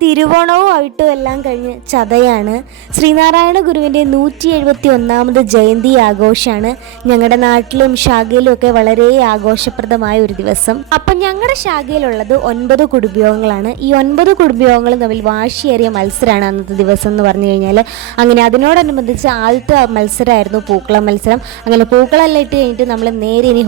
തിരുവോണവും എല്ലാം കഴിഞ്ഞ് ചതയാണ്. ശ്രീനാരായണ ഗുരുവിൻ്റെ 171ാമത് ജയന്തി ആഘോഷമാണ് ഞങ്ങളുടെ നാട്ടിലും ശാഖയിലും ഒക്കെ വളരെ ആഘോഷപ്രദമായ ഒരു ദിവസം. അപ്പം ഞങ്ങളുടെ ശാഖയിലുള്ളത് 9 കുടുംബയോഗങ്ങളാണ്. ഈ 9 കുടുംബയോഗങ്ങളും തമ്മിൽ വാശിയേറിയ മത്സരമാണ് അന്നത്തെ ദിവസം എന്ന് പറഞ്ഞു കഴിഞ്ഞാൽ. അങ്ങനെ അതിനോടനുബന്ധിച്ച് ആദ്യത്തെ മത്സരമായിരുന്നു പൂക്കളം മത്സരം. അങ്ങനെ പൂക്കളമെല്ലാം ഇട്ട് കഴിഞ്ഞിട്ട് നമ്മൾ നേരെ ഇനി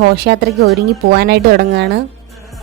ഘോഷയാത്രയ്ക്ക് ഒരുങ്ങി പോകാനായിട്ട് തുടങ്ങുകയാണ്.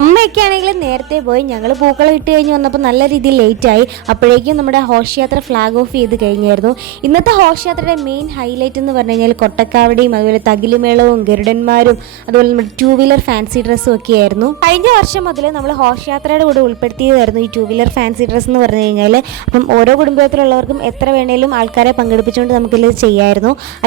അമ്മയൊക്കെ ആണെങ്കിലും നേരത്തെ പോയി. ഞങ്ങൾ പൂക്കളം ഇട്ട് കഴിഞ്ഞ് വന്നപ്പോൾ നല്ല രീതിയിൽ ലേറ്റായി. അപ്പോഴേക്കും നമ്മുടെ ഘോഷയാത്ര ഫ്ലാഗ് ഓഫ് ചെയ്ത് കഴിഞ്ഞായിരുന്നു. ഇന്നത്തെ ഘോഷയാത്രയുടെ മെയിൻ ഹൈലൈറ്റ് എന്ന് പറഞ്ഞു കഴിഞ്ഞാൽ കൊട്ടക്കാവടിയും അതുപോലെ തകിലുമേളവും ഗരുഡന്മാരും അതുപോലെ നമ്മുടെ 2 വീലർ ഫാൻസി ഡ്രസ്സും ഒക്കെ ആയിരുന്നു. കഴിഞ്ഞ വർഷം മുതൽ നമ്മൾ ഘോഷയാത്രയുടെ കൂടെ ഉൾപ്പെടുത്തിയതായിരുന്നു ഈ 2 വീലർ ഫാൻസി ഡ്രസ്സ് എന്ന് പറഞ്ഞു കഴിഞ്ഞാൽ. അപ്പം ഓരോ കുടുംബത്തിലുള്ളവർക്കും എത്ര വേണേലും ആൾക്കാരെ പങ്കെടുപ്പിച്ചുകൊണ്ട് നമുക്കിത് ചെയ്യായിരുന്നു.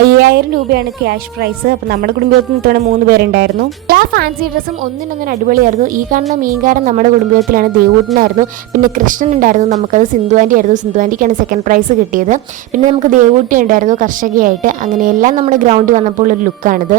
5000 രൂപയാണ് ക്യാഷ് പ്രൈസ്. അപ്പം നമ്മുടെ കുടുംബത്തിൽ ഇത്തവണ 3 പേരുണ്ടായിരുന്നു. എല്ലാ ഫാൻസി ഡ്രസ്സും ഒന്നിനൊന്നിന് അടിപൊളിയായിരുന്നു. ഈ കാണുന്ന മീൻകാരൻ നമ്മുടെ കുടുംബത്തിലാണ്, ദേവൂട്ടനായിരുന്നു. പിന്നെ കൃഷ്ണൻ ഉണ്ടായിരുന്നു, നമുക്കത് സിന്ധു ആൻറ്റി ആയിരുന്നു. സിന്ധു ആൻറ്റിക്കാണ് സെക്കൻഡ് പ്രൈസ് കിട്ടിയത്. പിന്നെ നമുക്ക് ദേവൂട്ടി ഉണ്ടായിരുന്നു കർഷകയായിട്ട്. അങ്ങനെയെല്ലാം നമ്മുടെ ഗ്രൗണ്ടിൽ വന്നപ്പോൾ ഒരു ലുക്കാണിത്.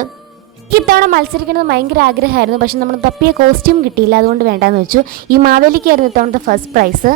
ഇത്തവണ മത്സരിക്കുന്നത് ഭയങ്കര ആഗ്രഹമായിരുന്നു. പക്ഷെ നമ്മൾ തപ്പിയ കോസ്റ്റ്യൂം കിട്ടിയില്ല, അതുകൊണ്ട് വേണ്ടാന്ന് വെച്ചു. ഈ മാവേലിക്കായിരുന്നു ഇത്തവണത്തെ ഫസ്റ്റ് പ്രൈസ്.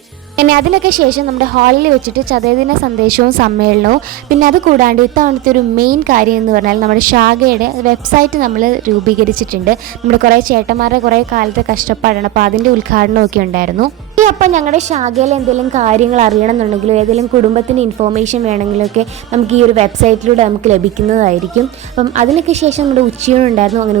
പിന്നെ അതിനൊക്കെ ശേഷം നമ്മുടെ ഹാളിൽ വെച്ചിട്ട് ചതയദിന സന്ദേശവും സമ്മേളനവും. പിന്നെ അത് കൂടാണ്ട് ഇത്തവണത്തെ ഒരു മെയിൻ കാര്യം എന്ന് പറഞ്ഞാൽ നമ്മുടെ ശാഖയുടെ വെബ്സൈറ്റ് നമ്മൾ രൂപീകരിച്ചിട്ടുണ്ട്. നമ്മുടെ കുറേ ചേട്ടന്മാരുടെ കുറേ കാലത്തെ കഷ്ടപ്പാടാണ്. അപ്പോൾ അതിൻ്റെ ഉദ്ഘാടനമൊക്കെ ഉണ്ടായിരുന്നു. അപ്പം ഞങ്ങളുടെ ശാഖയിൽ എന്തെങ്കിലും കാര്യങ്ങൾ അറിയണമെന്നുണ്ടെങ്കിലോ ഏതെങ്കിലും കുടുംബത്തിന് ഇൻഫോർമേഷൻ വേണമെങ്കിലൊക്കെ നമുക്ക് ഈ ഒരു വെബ്സൈറ്റിലൂടെ നമുക്ക് ലഭിക്കുന്നതായിരിക്കും. അപ്പം അതിനൊക്കെ ശേഷം നമ്മുടെ ഉച്ചയൂണുണ്ടായിരുന്നു. അങ്ങനെ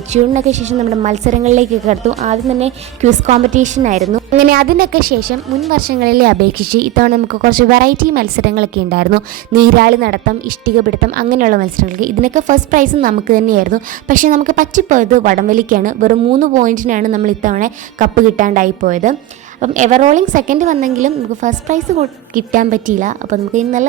ഉച്ചയൂണിനൊക്കെ ശേഷം നമ്മുടെ മത്സരങ്ങളിലേക്കൊക്കെ എടുത്തു. ആദ്യം തന്നെ ക്വിസ് കോമ്പറ്റീഷൻ ആയിരുന്നു. അങ്ങനെ അതിനൊക്കെ ശേഷം മുൻ വർഷങ്ങളിലെ അപേക്ഷിച്ച് ഇത്തവണ നമുക്ക് കുറച്ച് വെറൈറ്റി മത്സരങ്ങളൊക്കെ ഉണ്ടായിരുന്നു. നീരാളി നടത്തം, ഇഷ്ടിക പിടുത്തം, അങ്ങനെയുള്ള മത്സരങ്ങൾക്ക്. ഇതിനൊക്കെ ഫസ്റ്റ് പ്രൈസ് നമുക്ക് തന്നെയായിരുന്നു. പക്ഷേ നമുക്ക് പറ്റിപ്പോയത് വടംവലിക്കാണ്. വെറും 3 പോയിൻറ്റിനാണ് നമ്മൾ ഇത്തവണ കപ്പ് കിട്ടാണ്ടായിപ്പോയത്. അപ്പം എവർ റോളിംഗ് സെക്കൻഡ് വന്നെങ്കിലും നമുക്ക് ഫസ്റ്റ് പ്രൈസ് കിട്ടാൻ പറ്റിയില്ല. അപ്പോൾ നമുക്ക് ഇന്ന് നല്ല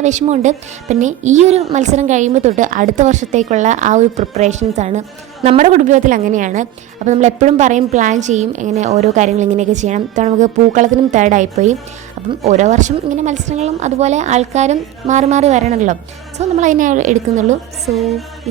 വിഷമമുണ്ട്. പിന്നെ ഈ ഒരു മത്സരം കഴിയുമ്പോൾ തൊട്ട് അടുത്ത വർഷത്തേക്കുള്ള ആ ഒരു പ്രിപ്പറേഷൻസാണ് നമ്മുടെ കുടുംബത്തിൽ അങ്ങനെയാണ്. അപ്പോൾ നമ്മൾ എപ്പോഴും പറയും, പ്ലാൻ ചെയ്യും, ഇങ്ങനെ ഓരോ കാര്യങ്ങൾ ഇങ്ങനെയൊക്കെ ചെയ്യണം. ഇപ്പോൾ നമുക്ക് പൂക്കളത്തിനും തേർഡായിപ്പോയി. അപ്പം ഓരോ വർഷം ഇങ്ങനെ മത്സരങ്ങളും അതുപോലെ ആൾക്കാരും മാറി മാറി വരണമല്ലോ. സോ നമ്മൾ അതിനെ എടുക്കുന്നുള്ളൂ. സോ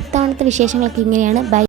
ഇത്തവണത്തെ വിശേഷങ്ങളൊക്കെ ഇങ്ങനെയാണ്. ബൈ.